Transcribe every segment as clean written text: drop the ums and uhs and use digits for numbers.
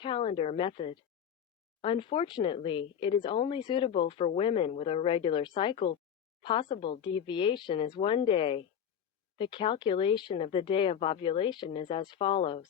Calendar method. Unfortunately, it is only suitable for women with a regular cycle. Possible deviation is 1 day. The calculation of the day of ovulation is as follows.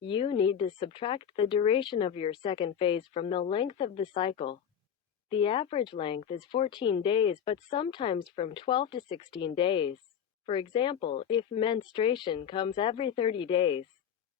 You need to subtract the duration of your second phase from the length of the cycle. The average length is 14 days, but sometimes from 12 to 16 days. For example, if menstruation comes every 30 days,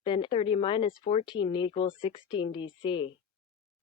then 30 minus 14 equals 16 DC.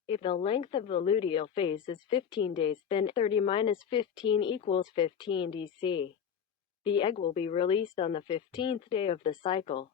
If the length of the luteal phase is 15 days, then 30 minus 15 equals 15 DC. The egg will be released on the 15th day of the cycle.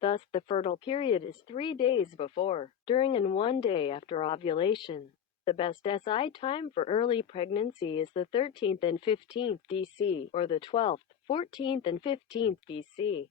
Thus, the fertile period is 3 days before, during, and 1 day after ovulation. The best SI time for early pregnancy is the 13th and 15th DC, or the 12th, 14th, and 15th DC.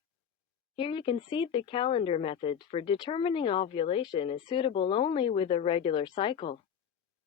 Here you can see the calendar method for determining ovulation is suitable only with a regular cycle.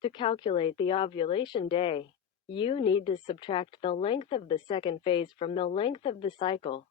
To calculate the ovulation day, you need to subtract the length of the second phase from the length of the cycle.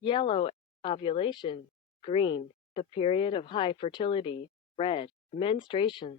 Yellow, ovulation. Green, the period of high fertility. Red, menstruation.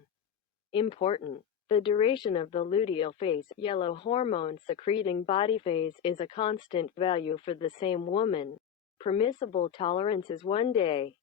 Important. The duration of the luteal phase, yellow hormone-secreting body phase, is a constant value for the same woman. Permissible tolerance is 1 day.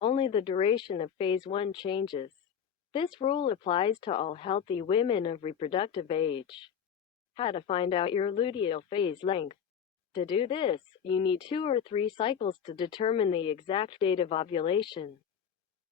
Only the duration of phase 1 changes. This rule applies to all healthy women of reproductive age. How to find out your luteal phase length. To do this, you need 2 or 3 cycles to determine the exact date of ovulation.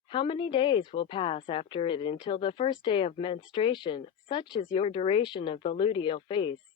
How many days will pass after it until the first day of menstruation, such as your duration of the luteal phase?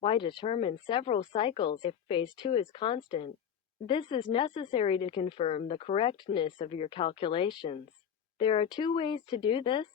Why determine several cycles if phase 2 is constant? This is necessary to confirm the correctness of your calculations. There are 2 ways to do this.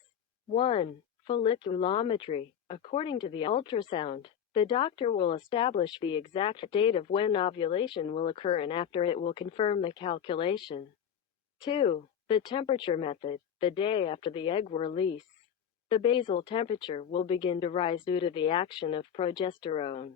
1. Folliculometry. According to the ultrasound, the doctor will establish the exact date of when ovulation will occur, and after it will confirm the calculation. 2. The temperature method. The day after the egg release, the basal temperature will begin to rise due to the action of progesterone.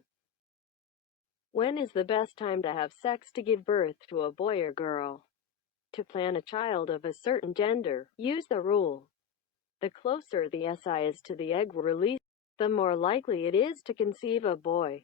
When is the best time to have sex to give birth to a boy or girl? To plan a child of a certain gender, use the rule. The closer the SI is to the egg release, the more likely it is to conceive a boy.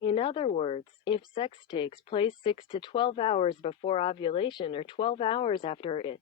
In other words, if sex takes place 6 to 12 hours before ovulation or 12 hours after it,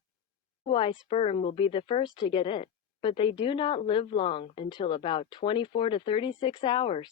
Y sperm will be the first to get it, but they do not live long, until about 24 to 36 hours.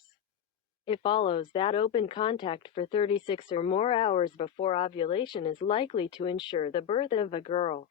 It follows that open contact for 36 or more hours before ovulation is likely to ensure the birth of a girl.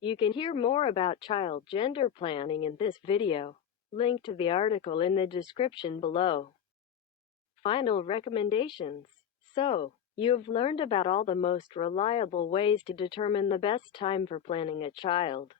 You can hear more about child gender planning in this video. Link to the article in the description below. Final recommendations. So, you've learned about all the most reliable ways to determine the best time for planning a child.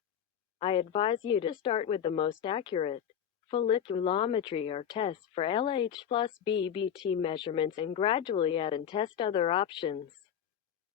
I advise you to start with the most accurate folliculometry or tests for LH plus BBT measurements, and gradually add and test other options.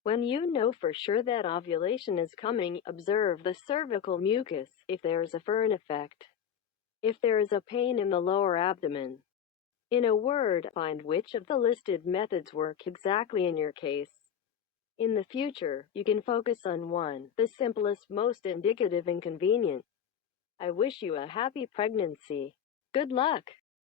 When you know for sure that ovulation is coming, observe the cervical mucus if there is a fern effect. If there is a pain in the lower abdomen. In a word, find which of the listed methods work exactly in your case. In the future, you can focus on one, the simplest, most indicative and convenient. I wish you a happy pregnancy. Good luck!